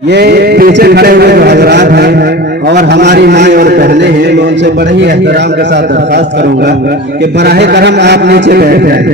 ये पीछे खड़े हुए जो हजरात हैं और हमारी माँ और बहनें हैं, मैं उनसे बड़े ही एहतराम के साथ दरख्वास्त करूंगा कि बराह करम आप नीचे बैठ जाएं।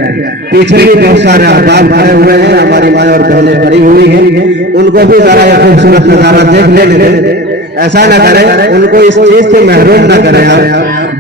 पीछे भी बहुत सारे अहबाब खड़े हुए हैं, हमारी माँ और बहनें खड़ी हुई हैं, उनको भी जरा ये खूबसूरत नजारा देख लेने दें। ऐसा न करें, उनको इस चीज से महरूम न करें। आप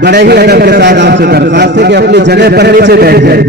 बड़े ही अदब के साथ आपसे दरख्वास्त है कि अपनी जगह पर नीचे बैठ जाए,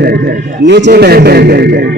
नीचे बैठ जाए।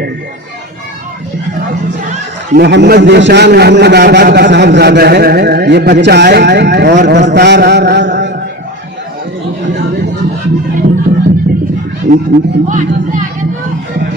मोहम्मद ज़ीशान मोहम्मद आबाद का साहबजादा है, ये बच्चा आए और दस्तार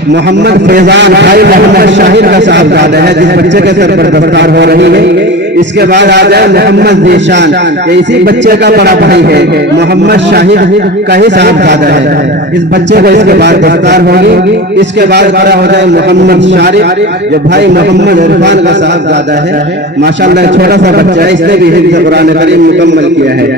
मोहम्मद फैजान भाई मोहम्मद शाहिद का साहबजादा है, जिस बच्चे के सर पर दस्तार हो रही है। इसके बाद आ जाए मोहम्मद ज़ीशान, इसी बच्चे का बड़ा भाई है, मोहम्मद शाहिद का ही साहबजादा है। इस बच्चे को इसके बाद दस्तार होगी। इसके बाद बड़ा हो जाए मोहम्मद शारिफ, जो भाई मोहम्मद इरफान का साहबजादा है। माशाअल्लाह छोटा सा बच्चा है, इसने भी हिफ्ज़ कुरान करीम मुकम्मल किया है।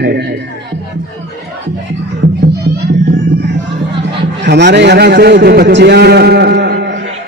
हमारे यहाँ से जो बच्चियाँ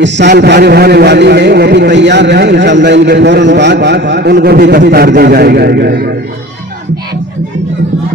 इस साल फारिग होने वाली है वो भी तैयार रहे, इंशाअल्लाह इनके फौरन बाद उनको भी दस्तार दी जाएगी।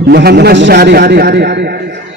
मोहम्मद शारिफ,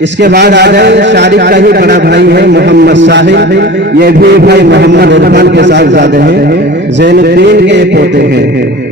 इसके बाद आ जाए शारिफ का ही बड़ा भाई है मोहम्मद साहिब, ये भी भाई मोहम्मद इरफान के साहबजादे हैं, ज़ैनुद्दीन के पोते हैं,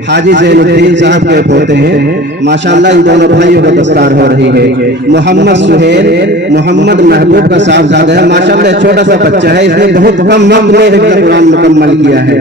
हाजी ज़ैनुद्दीन साहब के पोते हैं। माशाअल्लाह इन दोनों भाइयों को दस्तार हो रही है। मोहम्मद सुहेल मोहम्मद महबूब का साहबजादा है, माशाअल्लाह छोटा सा बच्चा है, इसने बहुत कम वक्त में हिफ्ज़ कुरान मुकम्मल किया है।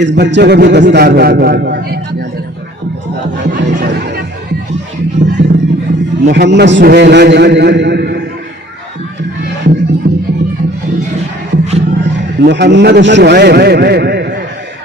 इस बच्चे को भी दस्तार हो मोहम्मद सुहेल। मोहम्मद शुएब,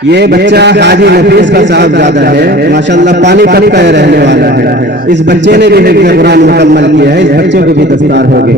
ये बच्चा हाजी नफीस का साहबजादा है, माशाअल्लाह पानीपत का रहने वाला है। इस बच्चे ने भी हिफ्ज़ कुरान मुकम्मल किया है, इस बच्चे को भी दस्तार होगी।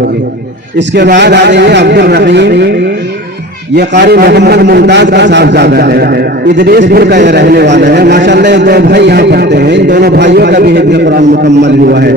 इसके बाद आ गई अब्दुल रहीम, ये कारी मोहम्मद मुमताज का साहबजादा है, इदरीसपुर का रहने वाला है। माशाअल्लाह दो भाई यहाँ पढ़ते हैं, इन दोनों भाइयों का भी हिफ्ज़ कुरान मुकम्मल हुआ है।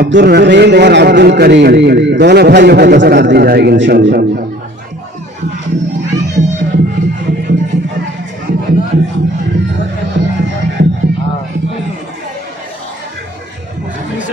अब्दुल रहीम और अब्दुल करीम दोनों भाइयों को दस्तार दी जाएगी इंशाअल्लाह।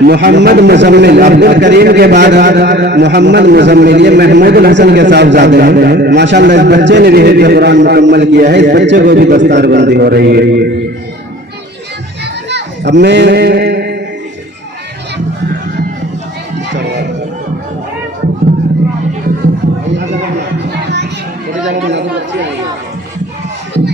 मोहम्मद मुजम्मिल, अब्दुल करीम के बाद मोहम्मद मुजम्मिल, ये महमूदुल हसन के साहबजादे हैं। माशाअल्लाह इस बच्चे ने भी हिफ्ज़ कुरान मुकम्मल किया है, इस बच्चे को भी दस्तार बंदी हो रही है। अब मैं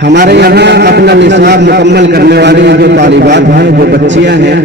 हमारे यहाँ अपना निसाब मुकम्मल करने वाली जो तालिबात हैं, जो बच्चियाँ हैं,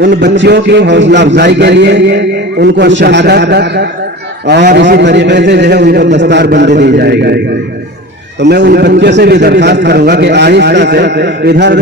उन बच्चियों की हौसला अफजाई के लिए उनको शहादत और इसी तरीके से जो है उनको दस्तार बंदी दी जाएगी। तो मैं उन बच्चों से भी दरख्वास्त करूंगा कि आहिस्ता से इधर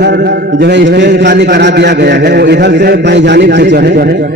जो है स्टेज खाली करा दिया गया है, वो इधर से बाईं जानिब से चढ़े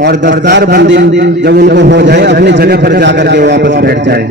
और दस्तार बंदी जब उनको हो जाए अपनी जगह पर जाकर के वापस बैठ जाए।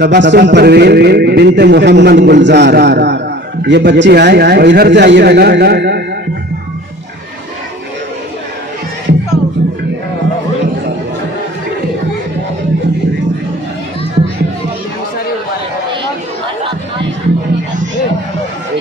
तबस्सुम परवीन बिनते मोहम्मद गुलजार, ये बच्ची आए और इधर से आइए बेटा।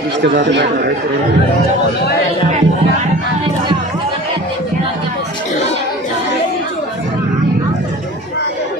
इसके साथ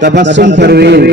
तबस्सुम परवीन,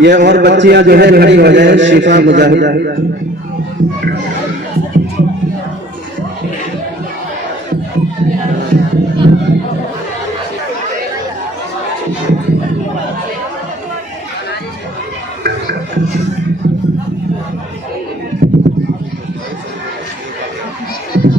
ये और बच्चियां जो है खड़ी हो जाए। शिफा मुजाहिद,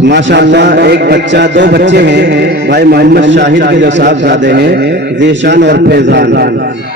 माशाअल्लाह एक बच्चा, दो बच्चे हैं भाई मोहम्मद शाहिद के जो साहबजादे हैं, ज़ीशान और फैजान,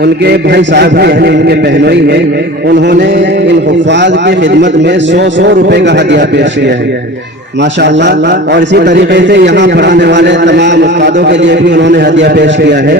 उनके भाई साहब भी हैं, उनके बहनोई हैं। उन्होंने इन हुफ़ाज़ की खिदमत में 100 रुपए का हदिया पेश किया है माशाअल्लाह। और इसी तरीके से यहाँ पढ़ाने वाले तमाम उस्तादों के लिए भी उन्होंने हदिया पेश किया है।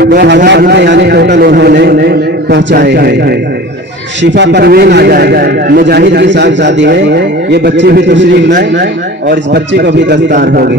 2000 रुपये यानी टोटल उन्होंने पहुंचाए हैं। शिफा परवीन आ जाए, मुजाहिद की साहबजादी है, ये बच्ची भी तशरीफ लाए और इस बच्ची को भी दस्तार होगी।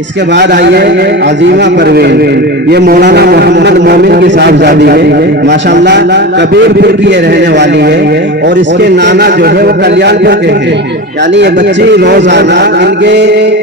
इसके बाद आइए अजीमा परवीन, ये मौलाना मोहम्मद मोमिन की साहबजादी है, माशाल्लाह कबीरपुर की ये रहने वाली है और इसके नाना जो है वो कल्याणपुर के हैं। यानी ये बच्ची रोजाना इनके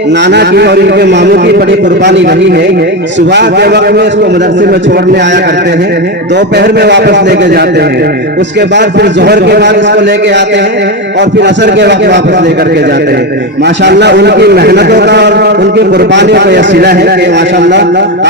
नाना की और इनके मामू की बड़ी कुर्बानी रही है। सुबह के वक्त में इसको मदरसे में छोड़ने आया करते हैं, दोपहर में वापस लेके जाते हैं, उसके बाद फिर जोहर के बाद इसको लेके आते हैं और फिर असर के वक्त वापस लेकर के जाते हैं। माशाल्लाह उनकी मेहनतों का और उनकी कुर्बानियों का यह सिला है कि माशाल्लाह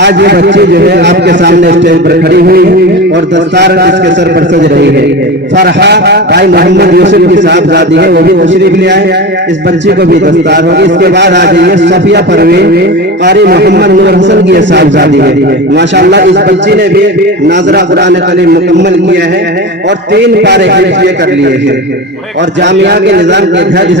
आज ये बच्ची जो है आपके सामने स्टेज पर खड़ी हुई और दस्तार इसके सर पर सज रही है। फरहा भाई मोहम्मद यूसुफ की साहबजादी है, वो भी तशरीफ ले आए, इस बच्ची को भी दस्तार होगी। इसके बाद आ जाइए सफिया परवीन, कारी मोहम्मद नूर हसन की साहबजादी है, माशाल्लाह इस बच्ची ने भी नाजरा कुरान करीम मुकम्मल किया है और 3 पारे हिफ्ज़ कर लिए हैं और जामिया के निजाम के तहत इस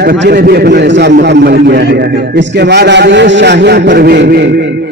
बच्ची ने भी अपना निसाब मुकम्मल किया है। इसके बाद आ जाइए शाहीन परवीन,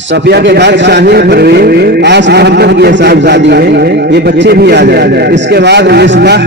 सफिया के बाद शाहीन परवीन आस मोहम्मद की साहबजादी है, ये बच्चे भी आ जाए। इसके बाद मिसबाह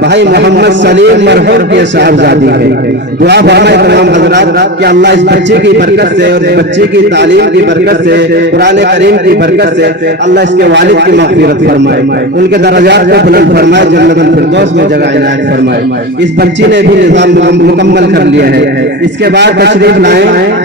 भाई मोहम्मद सलीम मरहूर के साहबजादी है। दुआ फरमाए तमाम हजरात कि अल्लाह इस बच्चे की बरकत से और इस बच्चे की तालीम की बरकत से, कुरान करीम की बरकत से अल्लाह इसके वालिद की मग़फ़िरत फरमाए, उनके दर्जात को बुलंद फरमाए, जन्नतुल फिरदौस में जगह इनायत फरमाए। इस बच्ची ने भी निज़ाम मुकम्मल कर लिया है। इसके बाद तशरीफ लाए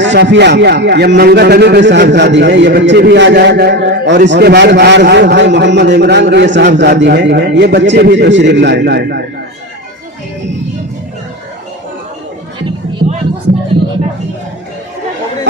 सफिया, ये मंगत अली की साहबजादी है, ये बच्चे भी आ जाए और इसके बाद आरज़ू भाई मोहम्मद इमरान की साहबजादी है, ये बच्चे भी तशरीफ लाए।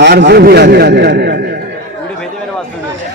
आरज़ू भी आ जाए।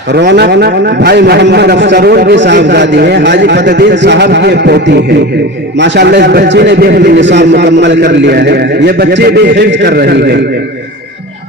रौनक भाई मोहम्मद अफसरून की साहबजादी है, हाजी फतेहदीन साहब की पोती है, माशाल्लाह इस बच्ची ने भी अपनी निसाब मुकम्मल कर लिया है। ये बच्चे भी हिफ्ज़ कर रही है।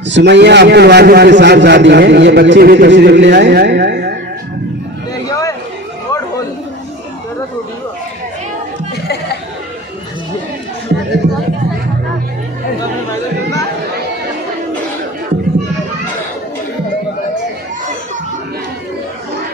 सुमैया अब्दुल वाजिद की साहबजादी है, ये बच्चे भी तशरीफ ले आए।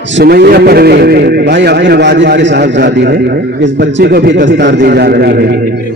सुमैया परवीन भाई अब्दुल वाजिद की साहबजादी है, इस बच्चे को भी दस्तार दी जा रही है।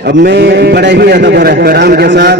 अब मैं बड़े ही अदब और एहतराम के साथ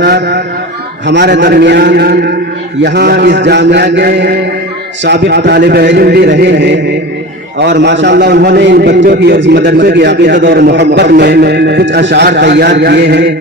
हमारे दरमियान यहाँ इस जामिया के साबिक तालिब इल्म भी रहे हैं और माशाल्लाह उन्होंने इन बच्चों की और इस मदरसे की अकीदत और मोहब्बत में कुछ अशार तैयार किए हैं।